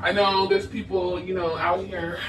I know there's people, out here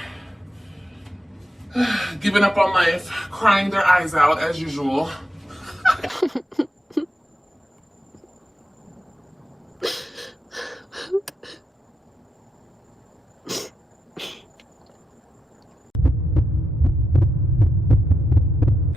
giving up on life, crying their eyes out as usual.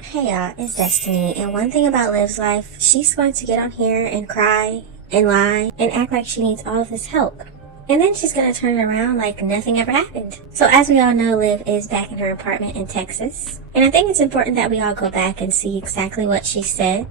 Hey y'all, it's Destiny, and one thing about Liv's life, she's going to get on here and cry and lie and act like she needs all of this help. And then she's going to turn it around like nothing ever happened. So as we all know, Liv is back in her apartment in Texas. And I think it's important that we all go back and see exactly what she said.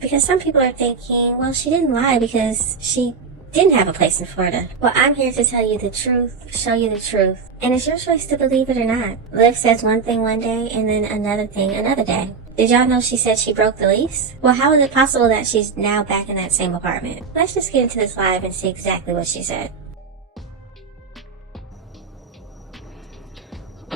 Because some people are thinking, well, she didn't lie because she didn't have a place in Florida. Well, I'm here to tell you the truth, show you the truth. And it's your choice to believe it or not. Liv says one thing one day and then another thing another day. Did y'all know she said she broke the lease? Well, how is it possible that she's now back in that same apartment? Let's just get into this live and see exactly what she said.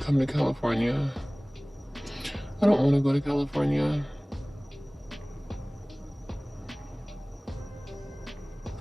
Come to California. I don't want to go to California.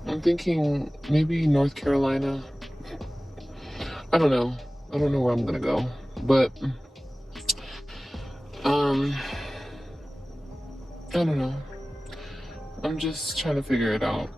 I'm thinking maybe North Carolina. I don't know. I don't know where I'm gonna go, but I don't know. I'm just trying to figure it out.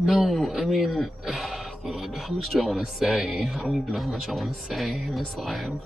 No, I mean, God, how much do I want to say? I don't even know how much I want to say in this live.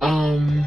Come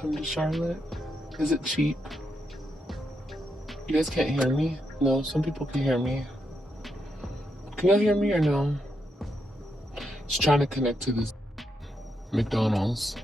to Charlotte. Is it cheap? You guys can't hear me? No, some people can hear me. Can y'all hear me or no? Just trying to connect to this McDonald's.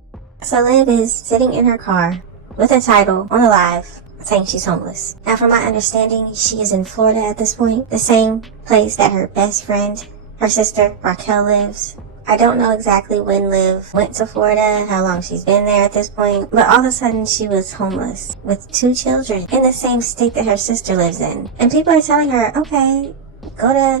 So Liv is sitting in her car with a title on the live saying she's homeless. Now from my understanding, she is in Florida at this point, the same place that her best friend, her sister, Raquel lives. I don't know exactly when Liv went to Florida, how long she's been there at this point, but all of a sudden she was homeless with 2 children in the same state that her sister lives in. And people are telling her, okay, go to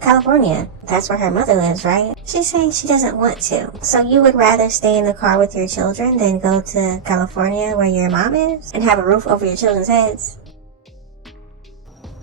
California. That's where her mother lives, right? She's saying she doesn't want to. So you would rather stay in the car with your children than go to California where your mom is and have a roof over your children's heads?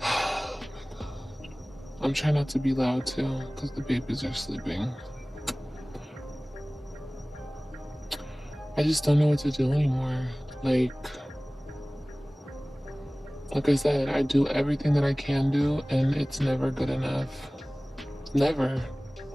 Oh my God. I'm trying not to be loud too, because the babies are sleeping. I just don't know what to do anymore. Like I said, I do everything that I can do, and it's never good enough. Never.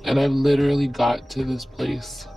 And I've literally got to this place.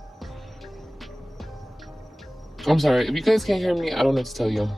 I'm sorry. If you guys can't hear me, I don't know what to tell you.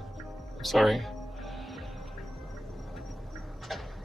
I'm sorry.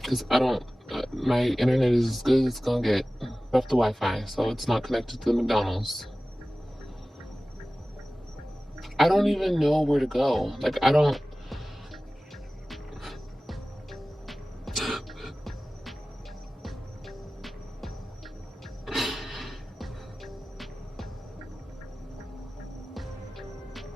Because I don't, my internet is as good as it's gonna get off the Wi-Fi, so it's not connected to the McDonald's. I don't even know where to go. Like, I don't.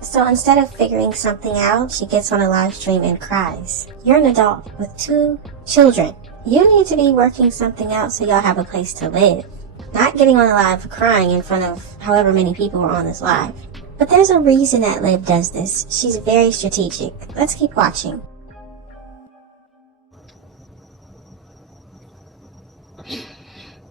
So instead of figuring something out, she gets on a live stream and cries. You're an adult with 2 children. You need to be working something out so y'all have a place to live. Not getting on a live crying in front of however many people are on this live. But there's a reason that Liv does this. She's very strategic. Let's keep watching.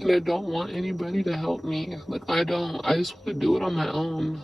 And I don't want anybody to help me. Like, I don't. I just want to do it on my own.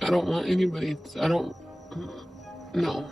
I don't want anybody. I don't. No.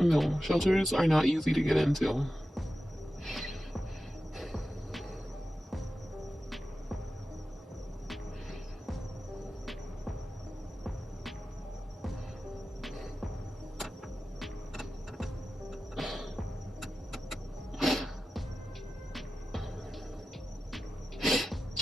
No. Shelters are not easy to get into.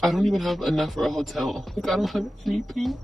I don't even have enough for a hotel. Like, I don't have anything.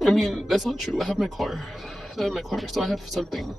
I mean, that's not true. I have my car. So I have something.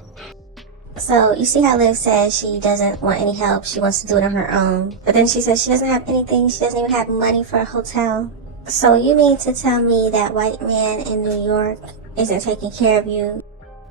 So you see how Liv says she doesn't want any help, she wants to do it on her own. But then she says she doesn't have anything, she doesn't even have money for a hotel. So you mean to tell me that white man in New York isn't taking care of you?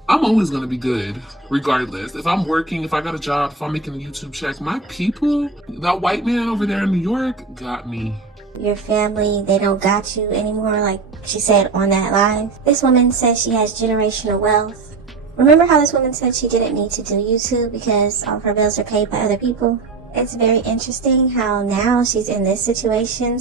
I'm always gonna be good, regardless. If I'm working, if I got a job, if I'm making a YouTube check, my people, that white man over there in New York got me. Your family, they don't got you anymore, like she said on that live. This woman says she has generational wealth. Remember how this woman said she didn't need to do YouTube because all of her bills are paid by other people? It's very interesting how now she's in this situation,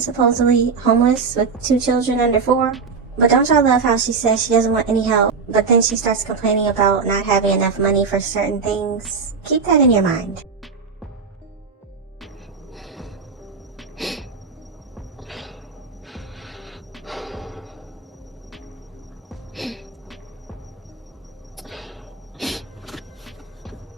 supposedly homeless with 2 children under 4. But don't y'all love how she says she doesn't want any help, but then she starts complaining about not having enough money for certain things? Keep that in your mind.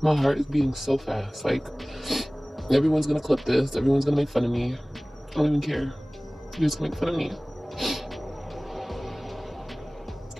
My heart is beating so fast. Like, everyone's gonna clip this. Everyone's gonna make fun of me. I don't even care. You're just gonna make fun of me.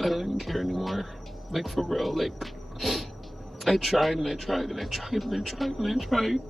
I don't even care anymore. Like, for real. Like, I tried and I tried and I tried and I tried and I tried.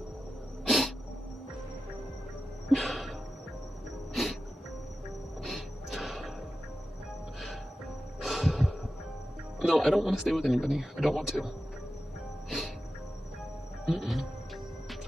No, I don't want to stay with anybody. I don't want to.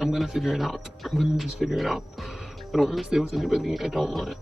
I'm gonna figure it out. I'm gonna just figure it out. I don't want to stay with anybody. I don't want to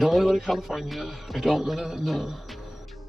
go to California. I don't want to, no.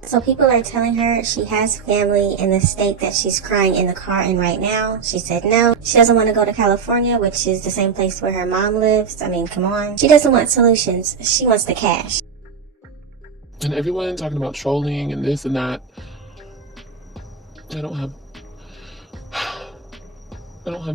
So people are telling her she has family in the state that she's crying in the car in right now. She said no. She doesn't want to go to California, which is the same place where her mom lives. I mean, come on. She doesn't want solutions. She wants the cash. And everyone talking about trolling and this and that. I don't have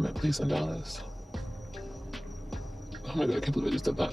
my place in Dallas. Oh my god, I can't believe I just did that.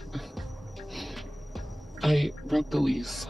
I broke the lease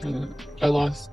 and I lost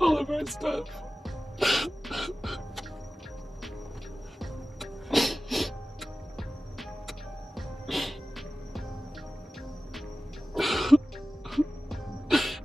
all of our stuff.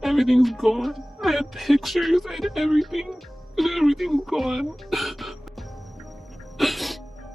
Everything's gone. I had pictures, I had everything, and everything's gone.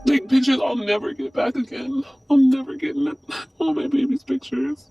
Like, pictures I'll never get back again. I'll never get all my baby's pictures.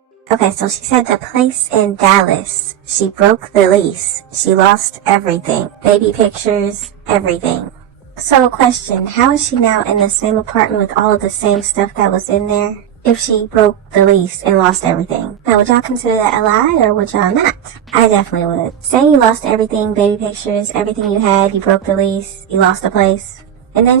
Okay, so she said the place in Dallas, she broke the lease. She lost everything. Baby pictures, everything. So question, how is she now in the same apartment with all of the same stuff that was in there if she broke the lease and lost everything? Now, would y'all consider that a lie or would y'all not? I definitely would. Saying you lost everything, baby pictures, everything you had, you broke the lease, you lost the place, and then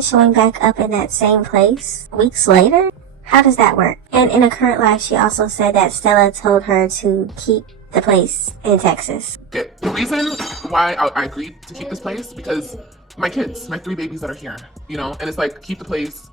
showing back up in that same place weeks later? How does that work? And in a current live, she also said that Stella told her to keep the place in Texas. Okay, the reason why I agreed to keep this place, because my kids, my 3 babies that are here, you know, and it's like, keep the place,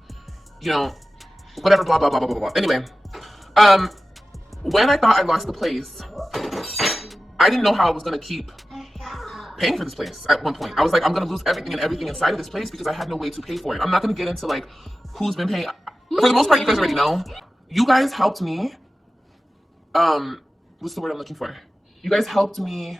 you know, whatever, blah, blah, blah, blah, blah, blah. Anyway, when I thought I lost the place, I didn't know how I was going to keep paying for this place at one point. I was like, I'm going to lose everything and everything inside of this place because I had no way to pay for it. I'm not going to get into like who's been paying. For the most part, you guys already know. You guys helped me. What's the word I'm looking for? You guys helped me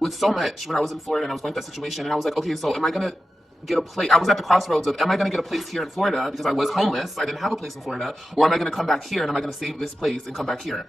with so much when I was in Florida and I was going through that situation. And I was like, okay, so am I going to get a place? I was at the crossroads of, am I going to get a place here in Florida because I was homeless? I didn't have a place in Florida. Or am I going to come back here and am I going to save this place and come back here?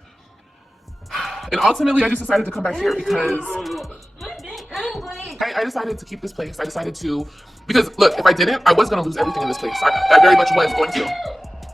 And ultimately, I just decided to come back here because I decided to keep this place. I decided to, because look, if I didn't, I was going to lose everything in this place. I very much was going to.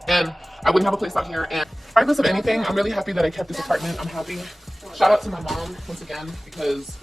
And I wouldn't have a place out here. And regardless of anything, I'm really happy that I kept this apartment. I'm happy. Shout out to my mom once again, because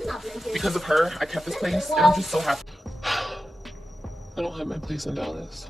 of her, I kept this place. And I'm just so happy. I don't have my place in Dallas.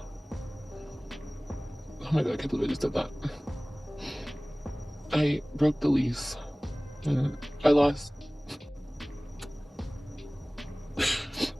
Oh my god, I can't believe I just did that. I broke the lease. And I lost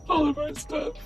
all of our stuff.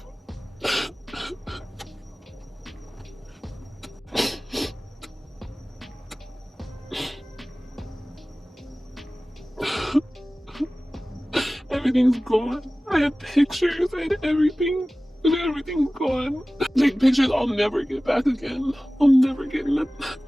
Everything's gone. I had pictures, I had everything, And everything's gone. Like pictures I'll never get back again. I'll never get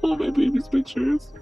all my baby's pictures.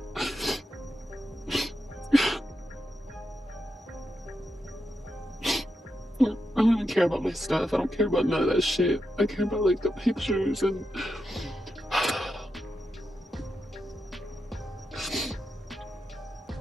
I don't even care about my stuff. I don't care about none of that shit. I care about like the pictures and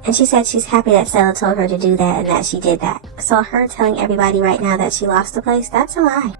And she said she's happy that Stella told her to do that and that she did that. So her telling everybody right now that she lost the place, that's a lie.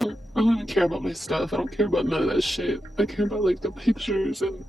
I don't even care about my stuff. I don't care about none of that shit. I care about like the pictures and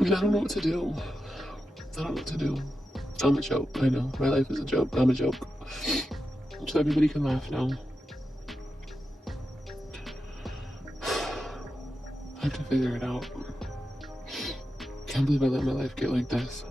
I don't know what to do. I don't know what to do. I'm a joke. I know. My life is a joke. I'm a joke. So everybody can laugh now. I have to figure it out. Can't believe I let my life get like this.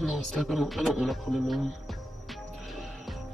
No, Steph, I don't want to call my mom.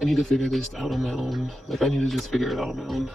I need to figure this out on my own. Like, I need to just figure it out on my own.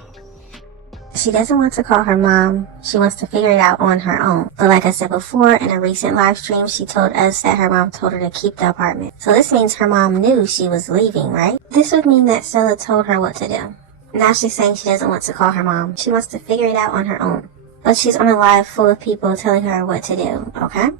She doesn't want to call her mom. She wants to figure it out on her own. But like I said before, in a recent live stream, she told us that her mom told her to keep the apartment. So this means her mom knew she was leaving, right? This would mean that Stella told her what to do. Now she's saying she doesn't want to call her mom. She wants to figure it out on her own. But she's on a live full of people telling her what to do, okay?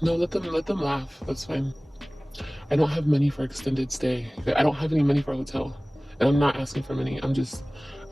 No, let them laugh. That's fine. I don't have money for extended stay. I don't have any money for a hotel. And I'm not asking for money. I'm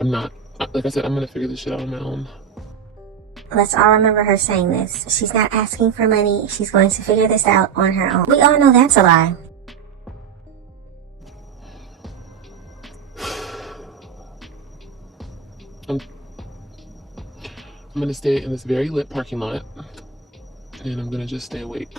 not. Like I said, I'm going to figure this shit out on my own. Let's all remember her saying this. She's not asking for money. She's going to figure this out on her own. We all know that's a lie. I'm going to stay in this very lit parking lot. And I'm going to just stay awake.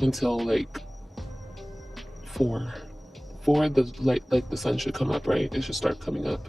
Until like 4, the light, like the sun should come up, right? It should start coming up.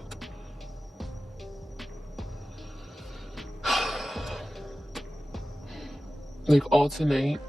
Like all tonight.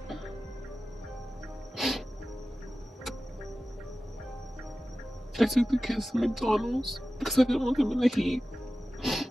I took the kids to McDonald's because I didn't want them in the heat.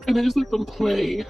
And I just let them play.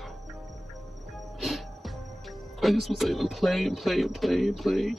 I just was letting them play and play and play and play.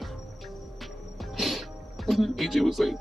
And AJ was like,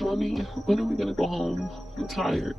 Mommy, when are we gonna go home? I'm tired.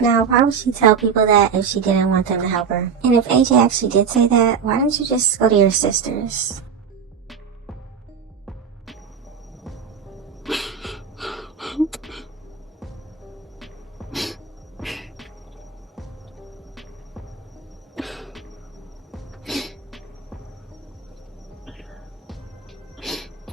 Now, why would she tell people that if she didn't want them to help her? And if AJ actually did say that, why don't you just go to your sisters?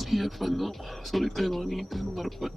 He had fun though. So did Kailani. They had a lot of fun.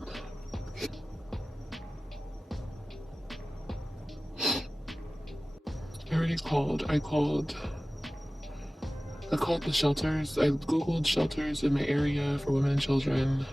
I already called. I called the shelters. I googled shelters in my area for women and children.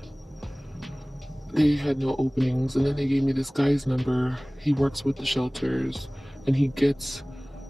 They had no openings, and then they gave me this guy's number. He works with the shelters, and he gets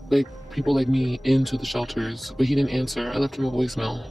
like people like me into the shelters, but he didn't answer. I left him a voicemail.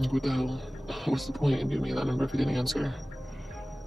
Like, what the hell? What's the point in giving me that number if he didn't answer?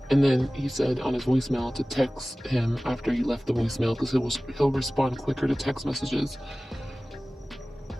And then he said on his voicemail to text him after he left the voicemail because he'll respond quicker to text messages.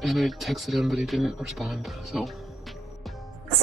And I texted him, but he didn't respond. So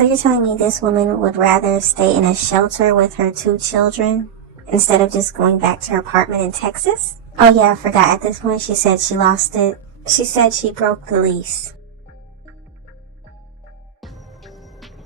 you're telling me this woman would rather stay in a shelter with her 2 children instead of just going back to her apartment in Texas? Oh yeah, I forgot. At this point, she said she lost it. She said she broke the lease.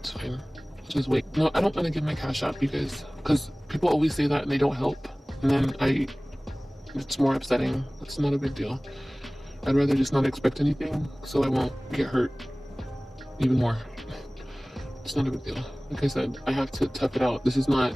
it's fine. Just wait. No, I don't want to give my Cashapp because people always say that and they don't help. And then it's more upsetting. It's not a big deal. I'd rather just not expect anything so I won't get hurt even more. It's not a big deal. Like I said, I have to tough it out. This is not...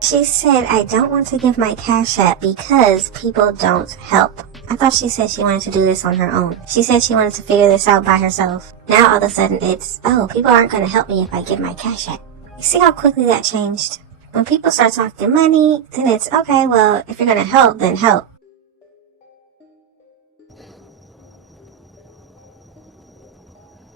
She said, I don't want to give my Cashapp because people don't help. I thought she said she wanted to do this on her own. She said she wanted to figure this out by herself. Now all of a sudden it's, oh, people aren't going to help me if I give my Cashapp. You see how quickly that changed? When people start talking money, then it's okay, well, if you're gonna help, then help.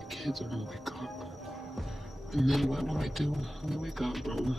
The kids are gonna wake up. And then what do I do when they wake up, bro?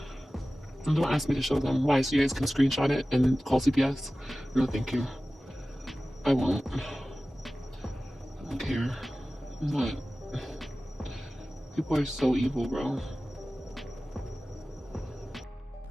And don't ask me to show them. Why? So you guys can screenshot it and call CPS? No, thank you. I won't. I don't care. I'm not. People are so evil, bro.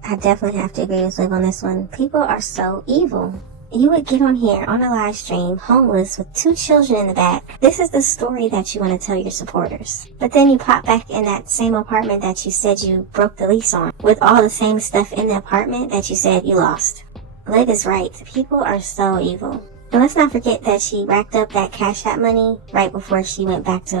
I definitely have to agree with Liv on this one. People are so evil. You would get on here on a live stream, homeless with 2 children in the back. This is the story that you want to tell your supporters. But then you pop back in that same apartment that you said you broke the lease on, with all the same stuff in the apartment that you said you lost. Liv is right. People are so evil. And let's not forget that she racked up that Cashapp money right before she went back to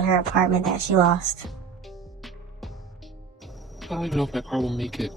her apartment that she lost. I don't even know if my car will make it.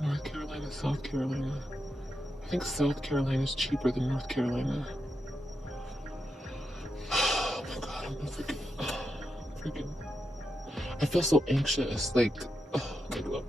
North Carolina, South Carolina. I think South Carolina is cheaper than North Carolina. Oh my god, I'm freaking. I feel so anxious. Like, oh my god.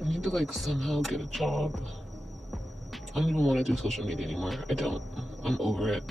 I need to like somehow get a job. I don't even want to do social media anymore. I don't. I'm over it.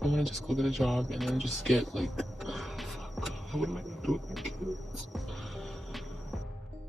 I want to just go get a job and then just get like, fuck, what am I gonna do with my kids?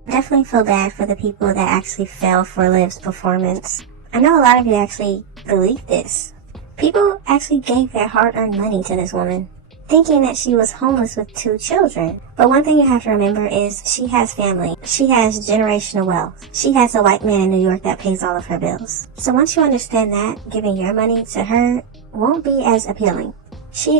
Definitely feel bad for the people that actually fell for Liv's performance. I know a lot of you actually believe this. People actually gave their hard-earned money to this woman, thinking that she was homeless with 2 children. But one thing you have to remember is she has family. She has generational wealth. She has a white man in New York that pays all of her bills. So once you understand that, giving your money to her won't be as appealing. She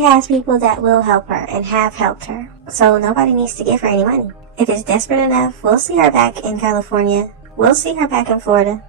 has people that will help her and have helped her. So nobody needs to give her any money. If it's desperate enough, we'll see her back in California. We'll see her back in Florida.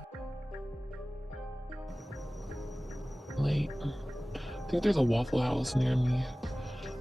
Late. I think there's a Waffle House near me.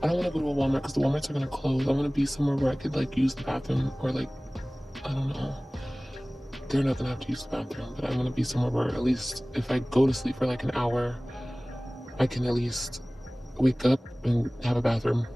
I don't want to go to a Walmart because the Walmarts are going to close. I want to be somewhere where I could like use the bathroom or like, I don't know. They're not going to have to use the bathroom, but I want to be somewhere where at least if I go to sleep for like an hour, I can at least wake up and have a bathroom.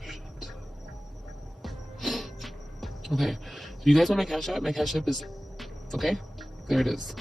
Shit. Okay, if you guys want my Cash App is, okay, there it is.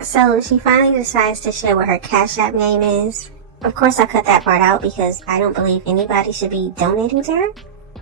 So she finally decides to share what her Cash App name is. Of course I cut that part out because I don't believe anybody should be donating to her.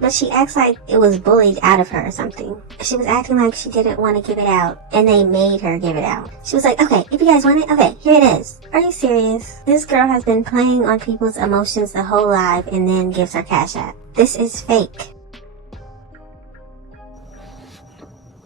But she acts like it was bullied out of her or something. She was acting like she didn't want to give it out, and they made her give it out. She was like, okay, if you guys want it, okay, here it is. Are you serious? This girl has been playing on people's emotions the whole life and then gives her Cash App. This is fake.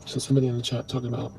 So somebody in the chat talking about,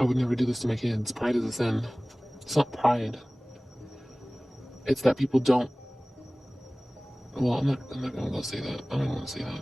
I would never do this to my kids. Pride is a sin. It's not pride. It's that people don't. Well, I'm not gonna go say that. I don't want to say that.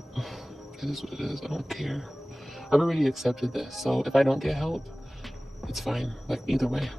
It is what it is. I don't care. I've already accepted this. So if I don't get help, it's fine. Like either way.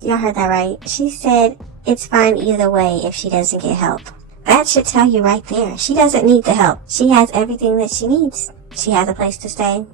Y'all heard that right. She said it's fine either way if she doesn't get help. That should tell you right there. She doesn't need the help. She has everything that she needs. She has a place to stay.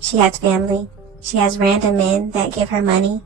She has family. She has random men that give her money,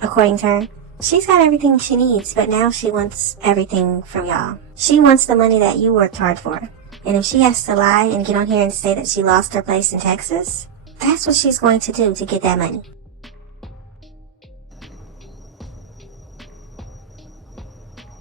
according to her. She's got everything she needs, but now she wants everything from y'all. She wants the money that you worked hard for. And if she has to lie and get on here and say that she lost her place in Texas, that's what she's going to do to get that money.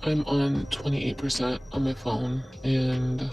I'm on 28% on my phone, and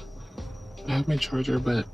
I have my charger, but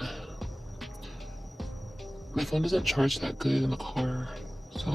my phone doesn't charge that good in the car. So,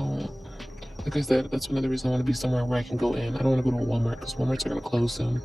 like I said, that's another reason I want to be somewhere where I can go in. I don't want to go to a Walmart because Walmarts are going to close soon.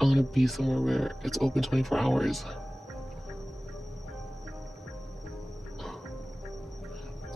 I want to be somewhere where it's open 24 hours.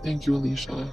Thank you, Alicia.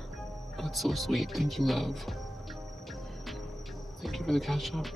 That's so sweet. Thank you, love. Thank you for the Cashapp.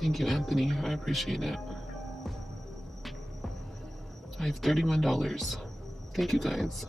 Thank you, Anthony. I appreciate it. I have $31. Thank you, guys.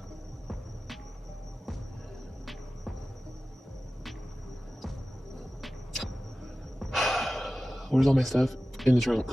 Where's all my stuff? In the trunk.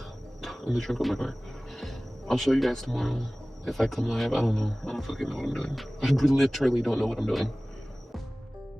In the trunk of my car. I'll show you guys tomorrow if I come live. I don't know. I don't fucking know what I'm doing. I literally don't know what I'm doing.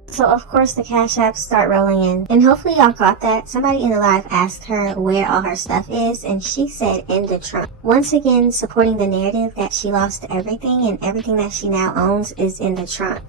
So of course the Cash Apps start rolling in. And hopefully y'all caught that. Somebody in the live asked her where all her stuff is, and she said in the trunk. Once again supporting the narrative that she lost everything and everything that she now owns is in the trunk.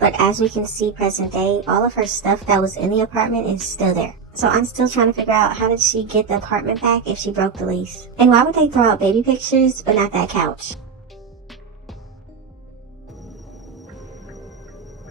But as we can see present day, all of her stuff that was in the apartment is still there. So I'm still trying to figure out, how did she get the apartment back if she broke the lease? And why would they throw out baby pictures but not that couch?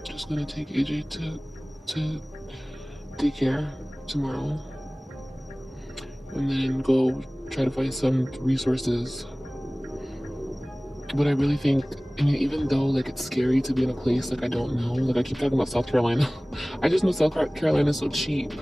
Just gonna take AJ to daycare tomorrow, and then go try to find some resources. But I really think, I mean, even though like it's scary to be in a place like I don't know, like I keep talking about South Carolina, I just know South Carolina is so cheap.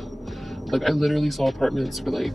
Like I literally saw apartments for like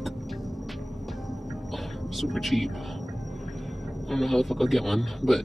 super cheap. I don't know how the fuck I'll get one, but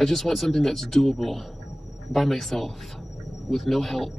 I just want something that's doable by myself with no help,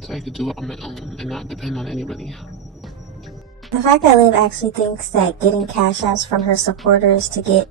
so I could do it on my own and not depend on anybody. The fact that Liv actually thinks that getting Cash Apps from her supporters to get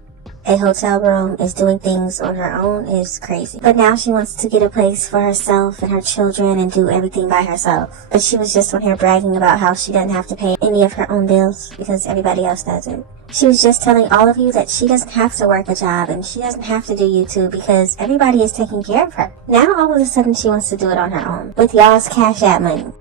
a hotel room is doing things on her own is crazy. But now she wants to get a place for herself and her children and do everything by herself. But she was just on here bragging about how she doesn't have to pay any of her own bills because everybody else does it. She was just telling all of you that she doesn't have to work a job and she doesn't have to do YouTube because everybody is taking care of her. Now all of a sudden she wants to do it on her own with y'all's Cash App money.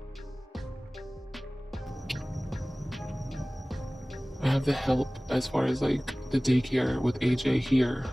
I have the help as far as like the daycare with AJ here.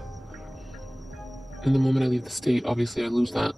And the moment I leave the state, obviously I lose that.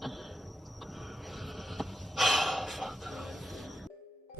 Fuck.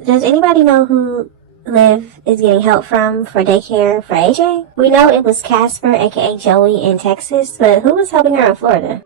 Does anybody know who Liv is getting help from for daycare for AJ? We know it was Casper, aka Joey, in Texas, but who was helping her in Florida?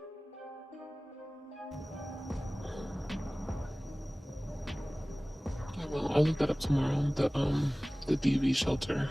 I'll look that up tomorrow. The DV shelter.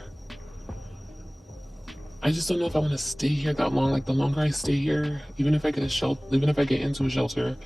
I just don't know if I want to stay here that long. Like the longer I stay here, even if I get into a shelter,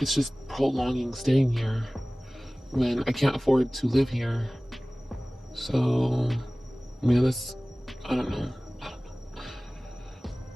it's just prolonging staying here when I can't afford to live here. So, I mean, I don't know.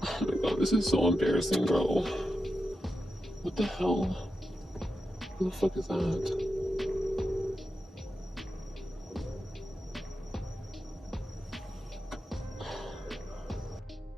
Oh my god, this is so embarrassing, bro. What the hell? Who the fuck is that?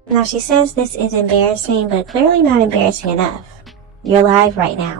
Now she says this is embarrassing, but clearly not embarrassing enough. You're live right now.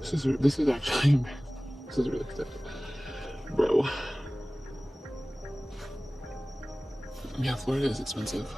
This is actually this is really pathetic, bro. Yeah, Florida is expensive.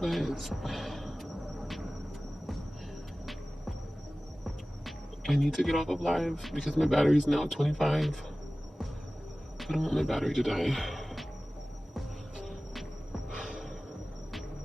Guys, I need to get off of live because my battery is now 25. I don't want my battery to die.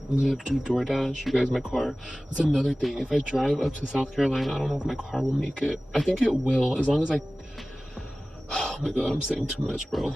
Live, do DoorDash, you guys, my car. That's another thing. If I drive up to South Carolina, I don't know if my car will make it. I think it will, as long as oh my god, I'm saying too much, bro.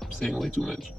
I'm saying way too much.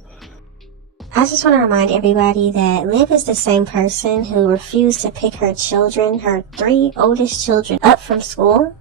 I just want to remind everybody that Liv is the same person who refused to pick her children, her 3 oldest children, up from school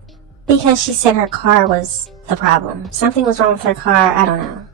because she said her car was the problem. Something was wrong with her car, I don't know.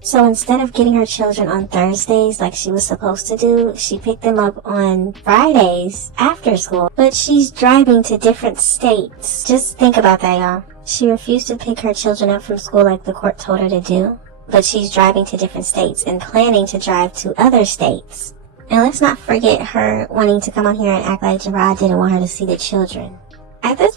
So instead of getting her children on Thursdays like she was supposed to do, she picked them up on Fridays after school. But she's driving to different states. Just think about that, y'all. She refused to pick her children up from school like the court told her to do. But she's driving to different states and planning to drive to other states. And let's not forget her wanting to come on here and act like Gerard didn't want her to see the children. At this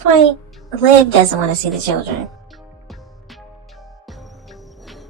point, Liv doesn't want to see the children.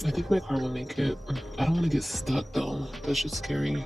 I think my car will make it. I don't want to get stuck though. That's just scary.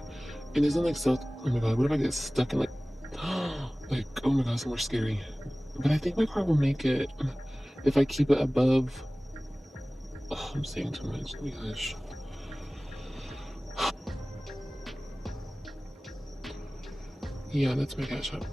And isn't like so. Oh my god, what if I get stuck in like, like oh my god, somewhere scary. But I think my car will make it if I keep it above. Oh, I'm saying too much. Oh my gosh. Yeah, that's my Cashapp.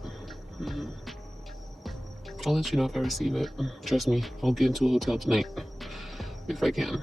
I'll let you know if I receive it. Trust me, I'll get into a hotel tonight if I can.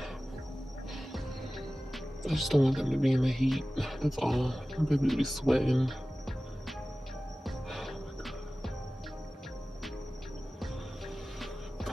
I just don't want them to be in the heat. That's all. My baby to be sweating.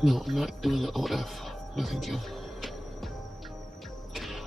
No, I'm not doing the OF. No, thank you.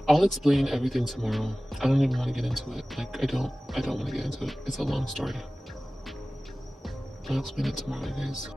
I'll explain everything tomorrow. I don't even want to get into it. Like, I don't want to get into it. It's a long story. I'll explain it tomorrow, guys.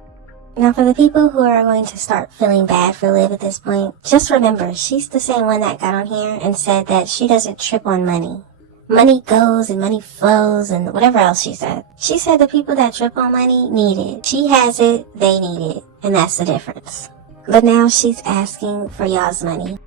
Now, for the people who are going to start feeling bad for Liv at this point, just remember, she's the same one that got on here and said that she doesn't trip on money. Money goes and money flows and whatever else she said. She said the people that trip on money need it. She has it, they need it, and that's the difference. But now she's asking for y'all's money.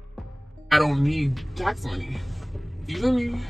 I don't need tax money. You feel me?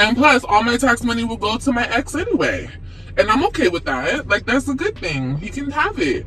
And plus, all my tax money will go to my ex anyway. And I'm okay with that. Like, that's a good thing. He can have it.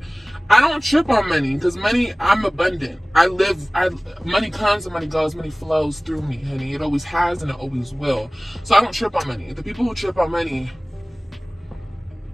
I don't trip on money because money, I'm abundant. Money comes and money goes. Money flows through me, honey. It always has and it always will. So I don't trip on money. The people who trip on money,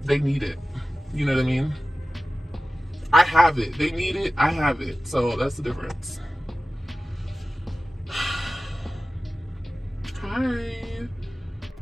they need it. You know what I mean? I have it. They need it. I have it. So that's the difference. Hi.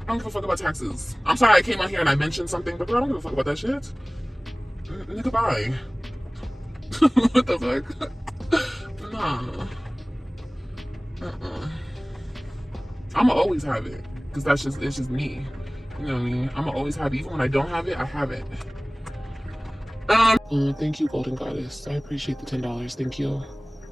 I don't give a fuck about taxes. I'm sorry I came out here and I mentioned something, but I don't give a fuck about that shit. Nigga, bye. What the fuck? Nah. I'ma always have it. Because it's just me. You know what I mean? I'ma always have it. Even when I don't have it, I have it. Thank you, Golden Goddess. I appreciate the $10. Thank you.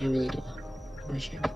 I really do. Appreciate it.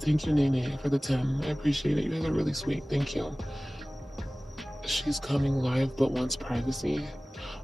Thank you, Nene, for the 10. I appreciate it. You guys are really sweet. Thank you. She's coming live but wants privacy.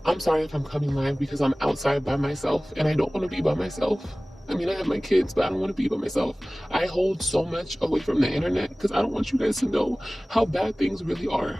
I'm sorry if I'm coming live because I'm outside by myself and I don't want to be by myself. I mean, I have my kids, but I don't want to be by myself. I hold so much away from the internet because I don't want you guys to know how bad things really are.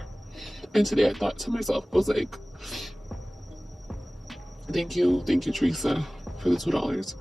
And today I thought to myself, I was like, thank you, Teresa, for the $2.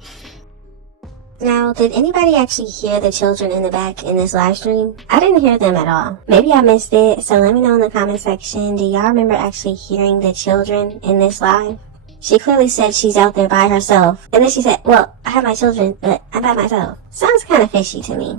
Now, did anybody actually hear the children in the back in this live stream? I didn't hear them at all. Maybe I missed it, so let me know in the comment section. Do y'all remember actually hearing the children in this live? She clearly said she's out there by herself. And then she said, well, I have my children, but I'm by myself. Sounds kind of fishy to me.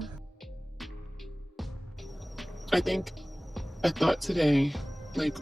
I thought today, like,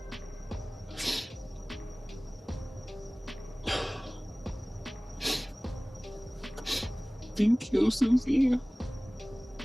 thank you, Susie.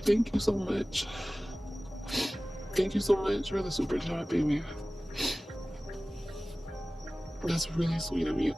Thank you so much. Thank you so much for the super chat, baby. That's really sweet of you.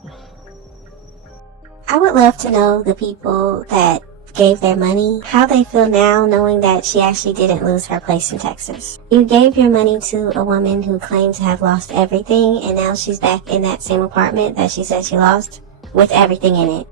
I would love to know the people that gave their money, how they feel now knowing that she actually didn't lose her place in Texas. You gave your money to a woman who claimed to have lost everything, and now she's back in that same apartment that she said she lost with everything in it.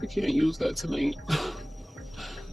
I can't use that tonight.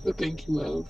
But thank you, love.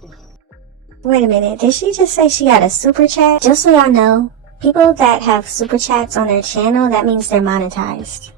Wait a minute, did she just say she got a super chat? Just so y'all know, people that have super chats on their channel, that means they're monetized.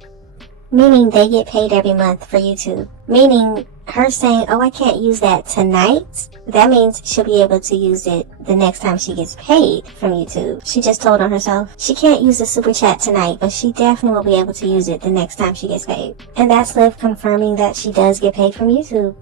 Meaning they get paid every month for YouTube. Meaning her saying, oh, I can't use that tonight, that means she'll be able to use it the next time she gets paid from YouTube. She just told on herself she can't use the super chat tonight, but she definitely will be able to use it the next time she gets paid. And that's Liv confirming that she does get paid from YouTube.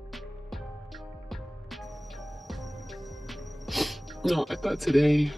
No, I thought today,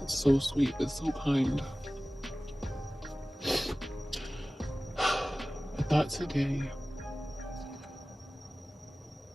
that's so sweet, that's so kind. I thought today,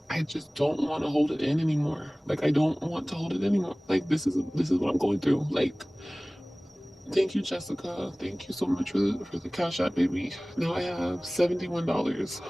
I just don't want to hold it in anymore. Like, I don't want to hold it anymore. Like, this is what I'm going through. Like, thank you, Jessica. Thank you so much for the Cash App, baby. Now I have $71.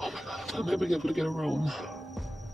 Oh my God, I might be able to get a room.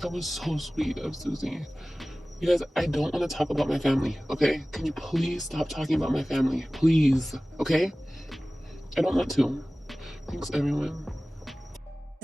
That was so sweet of Susie. You guys, I don't want to talk about my family, okay? Can you please stop talking about my family? Please, okay? I don't want to. Thanks, everyone.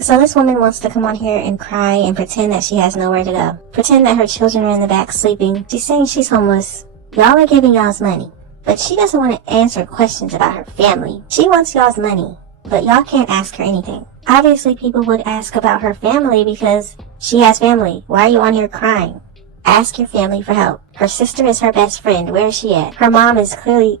So this woman wants to come on here and cry and pretend that she has nowhere to go. Pretend that her children are in the back sleeping. She's saying she's homeless. Y'all are giving y'all's money. But she doesn't want to answer questions about her family. She wants y'all's money, but y'all can't ask her anything. Obviously, people would ask about her family because she has family. Why are you on here crying? Ask your family for help. Her sister is her best friend. Where is she at? Her mom is clearly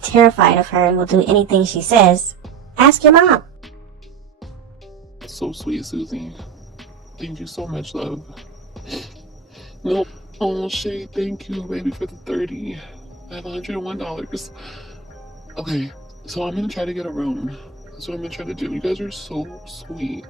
terrified of her and will do anything she says. Ask your mom. So sweet, Susie. Thank you so much, love. No, oh, Shay, thank you, baby, for the 30. I have $101. Okay, so I'm gonna try to get a room. That's what I'm gonna try to do. You guys are so sweet.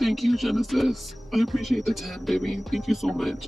Thank you, Genesis. I appreciate the 10, baby. Thank you so much.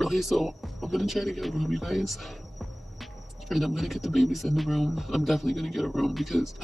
Okay, so I'm gonna try to get a room, you guys. And I'm gonna get the babies in the room. I'm definitely gonna get a room because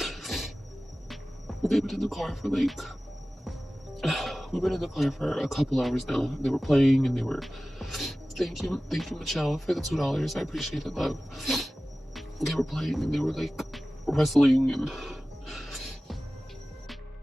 they've been in the car for like, we've been in the car for a couple hours now. They were playing and they were, thank you, Michelle, for the $2. I appreciate it, love. They were playing and they were like wrestling and.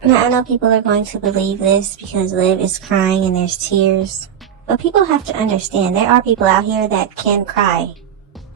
Now, I know people are going to believe this because Liv is crying and there's tears. But people have to understand there are people out here that can cry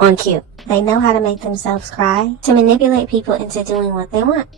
on cue. They know how to make themselves cry to manipulate people into doing what they want.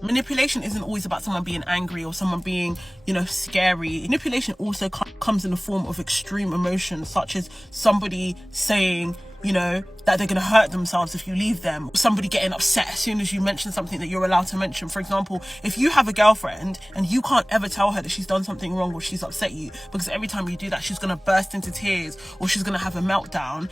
Manipulation isn't always about someone being angry or someone being, scary. Manipulation also comes in the form of extreme emotions, such as somebody saying, that they're going to hurt themselves if you leave them. Somebody getting upset as soon as you mention something that you're allowed to mention. For example, if you have a girlfriend and you can't ever tell her that she's done something wrong or she's upset you, because every time you do that, she's going to burst into tears or she's going to have a meltdown,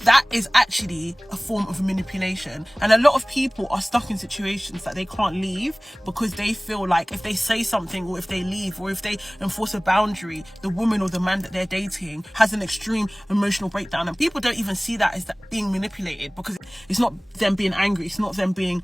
that is actually a form of manipulation. And a lot of people are stuck in situations that they can't leave because they feel like if they say something or if they leave or if they enforce a boundary, the woman or the man that they're dating has an extreme emotional breakdown. And people don't even see that as that being manipulated because it's not them being angry, it's not them being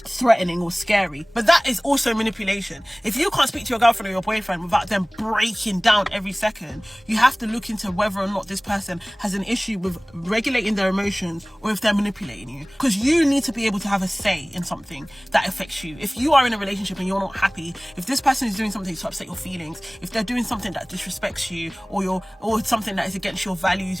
threatening or scary, but that is also manipulation. If you can't speak to your girlfriend or your boyfriend without them breaking down every second, you have to look into whether or not this person has an issue with regulating their emotions or if they're manipulating you, because you need to be able to have a say in something that affects you. If you are in a relationship and you're not happy, if this person is doing something to upset your feelings, if they're doing something that disrespects you or something that is against your values,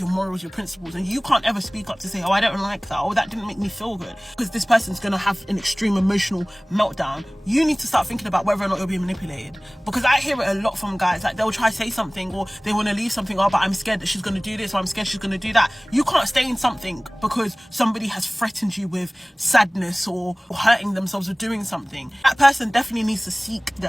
your morals, your principles, and you can't ever speak up to say, oh, I don't like that, or that didn't make me feel good, because this person's going to have an extreme emotional meltdown, you need to start thinking about whether or not you're being manipulated. Because I hear it a lot from guys, like they'll try to say something or they want to leave something, but I'm scared that she's going to do this or I'm scared she's going to do that. You can't stay in something because somebody has threatened you with sadness or hurting themselves or doing something. That person definitely needs to seek the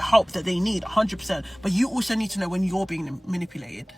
help that they need, 100%, but you also need to know when you're being manipulated.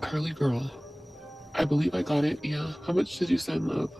Curly girl, I believe I got it. Yeah. How much did you send, love?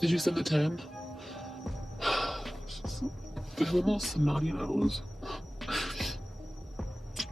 Did you send the 10? I have almost snotty nose.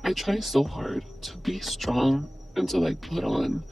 I try so hard to be strong and to put on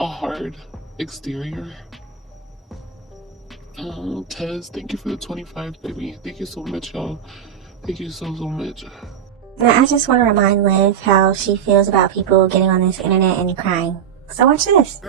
a hard exterior. Oh, Tez, thank you for the 25, baby. Thank you so much, y'all. Thank you so much. Now, I just want to remind Liv how she feels about people getting on this internet and crying. So watch this.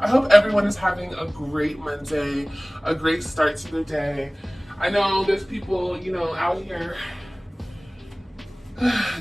I hope everyone is having a great Monday, a great start to the day. I know there's people, out here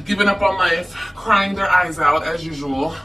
giving up on life, crying their eyes out as usual.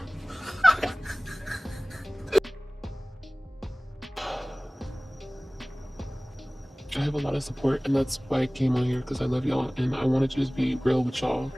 I have a lot of support, and that's why I came on here, because I love y'all and I wanted to just be real with y'all.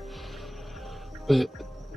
But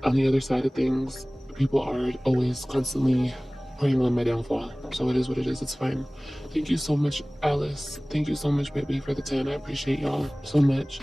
on the other side of things, people are always constantly preying on my downfall. So it is what it is. It's fine. Thank you so much, Alice. Thank you so much, baby, for the 10. I appreciate y'all so much.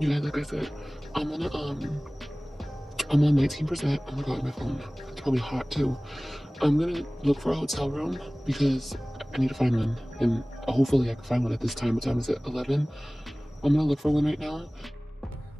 You guys, like I said, I'm on 19%. Oh my god, my phone. It's probably hot too. I'm gonna look for a hotel room because I need to find one, and hopefully I can find one at this time. What time is it? 11. I'm gonna look for one right now.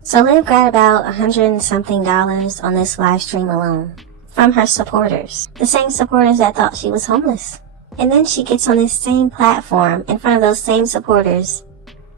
So Liv got about $100 and something on this live stream alone from her supporters. The same supporters that thought she was homeless. And then she gets on this same platform in front of those same supporters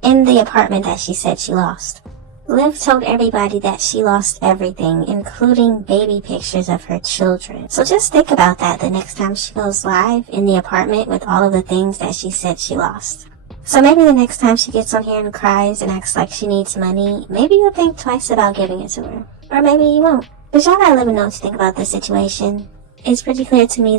in the apartment that she said she lost. Liv told everybody that she lost everything, including baby pictures of her children. So just think about that the next time she goes live in the apartment with all of the things that she said she lost. So maybe the next time she gets on here and cries and acts like she needs money, maybe you'll think twice about giving it to her. Or maybe you won't. But y'all gotta let me know what you think about this situation. It's pretty clear to me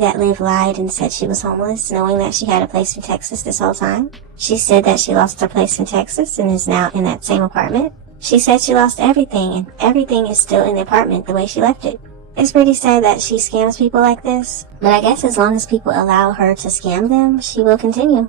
that Liv lied and said she was homeless, knowing that she had a place in Texas this whole time. She said that she lost her place in Texas and is now in that same apartment. She said she lost everything, and everything is still in the apartment the way she left it. It's pretty sad that she scams people like this, but I guess as long as people allow her to scam them, she will continue.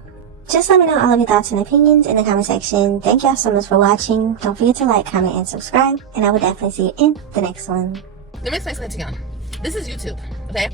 Just let me know all of your thoughts and opinions in the comment section. Thank y'all so much for watching. Don't forget to like, comment, and subscribe, and I will definitely see you in the next one. Let me explain something to y'all. This is YouTube, okay?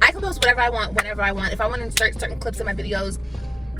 I can post whatever I want, whenever I want. If I want to insert certain clips in my videos,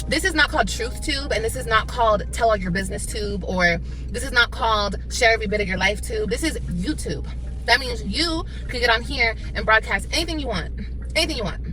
this is not called TruthTube, and this is not called Tell All Your Business Tube, or this is not called Share Every Bit of Your Life Tube. This is YouTube. That means you can get on here and broadcast anything you want. Anything you want.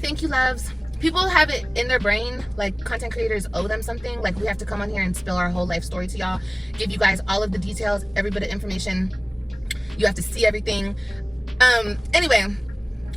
Thank you, loves. People have it in their brain like content creators owe them something. Like we have to come on here and spill our whole life story to y'all. Give you guys all of the details, every bit of information. You have to see everything. Anyway,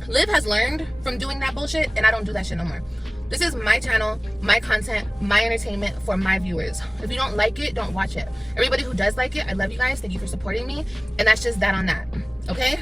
Liv has learned from doing that bullshit, and I don't do that shit no more. This is my channel, my content, my entertainment for my viewers. If you don't like it, don't watch it. Everybody who does like it, I love you guys. Thank you for supporting me. And that's just that on that, okay?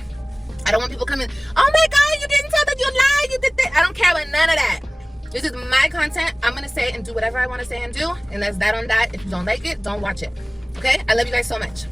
I don't want people coming, oh my God, you didn't tell that you lied, you did that. I don't care about none of that. This is my content. I'm gonna say and do whatever I wanna say and do. And that's that on that. If you don't like it, don't watch it, okay? I love you guys so much.